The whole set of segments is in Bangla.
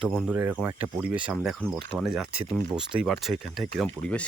তো বন্ধুরা এরকম একটা পরিবেশ আমরা এখন বর্তমানে যাচ্ছি, তুমি বুঝতেই পারছো এখানটায় কিরকম পরিবেশ।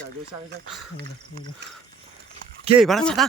কে বাড়া ছাড়া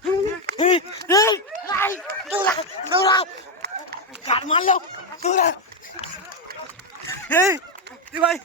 ভাই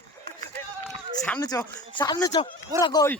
সামনে চ সামনে চ ওরা কই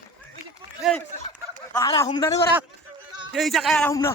আর আহম না রে ওরা এই জায়গায় আর আহম না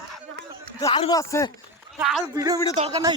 আর আছে আর ভিডিও দরকার নাই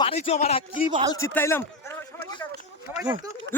বাড়ি চ বাড়া কি ভাল চিত্তাইলাম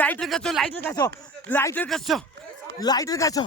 লাইটের কাছে লাইটের কাছে লাইটের কাছে লাইটের কাছে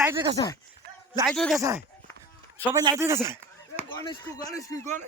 লাইটের কাছে লাইটের কাছে সবাই লাইটের কাছে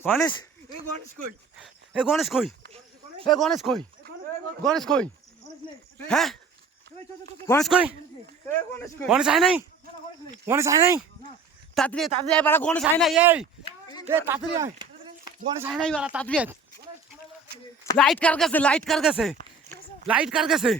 গণেশ এ গণেশ কই এ গণেশ কই গণেশ কই হ্যাঁ গণেশ কই গণেশ আয় নাই গণেশ আয় নাই তাড়াতাড়ি তাড়াতাড়ি আয় বাড়া গণেশ আয় নাই এই তাড়াতাড়ি আয় গণেশ আয় নাই বাড়া তাড়াতাড়ি আয় লাইট কার কাছে লাইট কার কাছে লাইট কার কাছে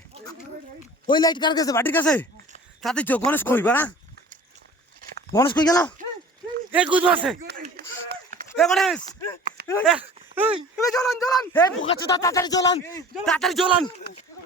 ওই লাইট কার কাছে বাটির কাছে তাতে চো গণেশ কই বাড়া গণেশ কই গেল এ গুজ মারছে এ গণেশ চলান চলান এ পোকাচো তাড়াতাড়ি চলান তাড়াতাড়ি চলান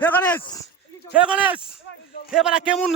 এ গণেশ এ গণেশ এ বাড়া কেমন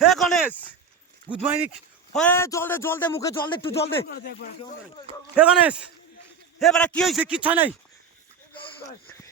এ গণেশ গুড মর্নিং জল দে মুখে জল দে একটু জল দে এ গণেশ এ বাড়া কি হয়েছে কিচ্ছু নাই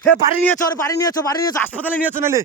এ বাড়ি নিয়েছো বাড়ি নিয়েছো বাড়ি নিয়েছো হাসপাতালে নিয়েছো নালে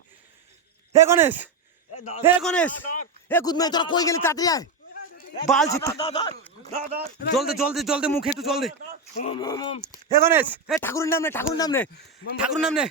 এ গণেশ এ গণেশ এ গুড মর্নিং তোরা কই গেলি তাড়াতাড়ি আয় বাল ছিট জল দে জল দে জল দে মুখে একটু জল দে এ গণেশ এ ঠাকুরের নাম নে ঠাকুরের নাম নে ঠাকুরের নাম নে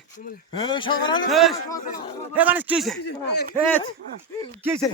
এ গণেশ কি হয়েছে এ কি হয়েছে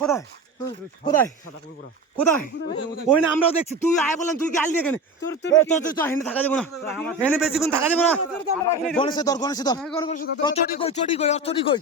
কোথায় কোথায় কোথায় ওই না আমরাও দেখছি তুই আয় বলেন তুই কি আইলি এখানে হেনে থাকা যাবো না হেনে বেশিক্ষণ থাকা যাবো না গণেশের ধর গণেশের ধর চটি কই চটি কই চটি কই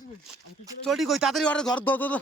চটি কই তাড়াতাড়ি ওরে ধর ধর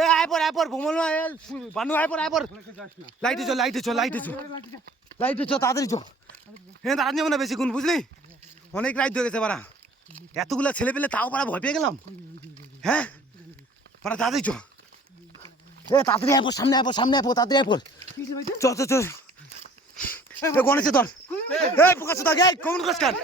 এ আয় পর ভুমল বানু আয় পর লাইটে চো লাইটে চো লাইটে চো লাইটে চো তাড়াতাড়ি চো হ্যাঁ দাঁড়ান যাবো না বেশিক্ষণ বুঝলি অনেক রাইট হয়ে গেছে পাড়া এতগুলা ছেলে পেলে তাও পাড়া ভয় পেয়ে গেলাম হ্যাঁ পাড়া তাড়াতাড়ি চো এ তাড়াতাড়ি আয় সামনে আয় সামনে আয় তাড়াতাড়ি আয় চ চ চ গণেশ ধর এই পোকাছ থাক এই কমন কান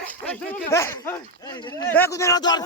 এ গুদে না ধর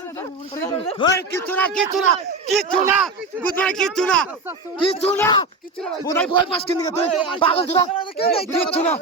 ওই কিচ্ছু না কিচ্ছু না কিচ্ছু না গুদে কিচ্ছু না কিচ্ছু না বোধাই ভয় পাস কিন তুই পাগল তুই কিচ্ছু না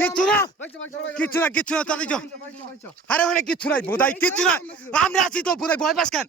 কিচ্ছু না কিচ্ছু না কিচ্ছু না তাড়াতাড়ি চ আরে ওখানে কিচ্ছু নাই বোধাই কিচ্ছু না আমরা আছি তো বোধাই ভয় পাস কেন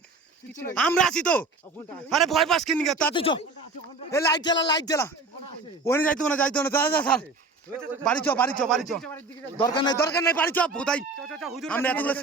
আমরা আছি তো আরে ভয় পাস কিন তাড়াতাড়ি চ এ লাইট জ্বালা ওখানে যাইতো না দাদা স্যার বাড়ি চ বাড়ি চ দরকার নাই বাড়ি চ বোধাই আমরা এতগুলো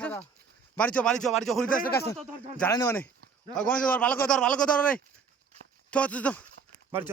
বাড়ি চ হরিদাসের কাছে জানানি মানে গণেশ ধর ভালো করে ধর রে চ বাড়ি চ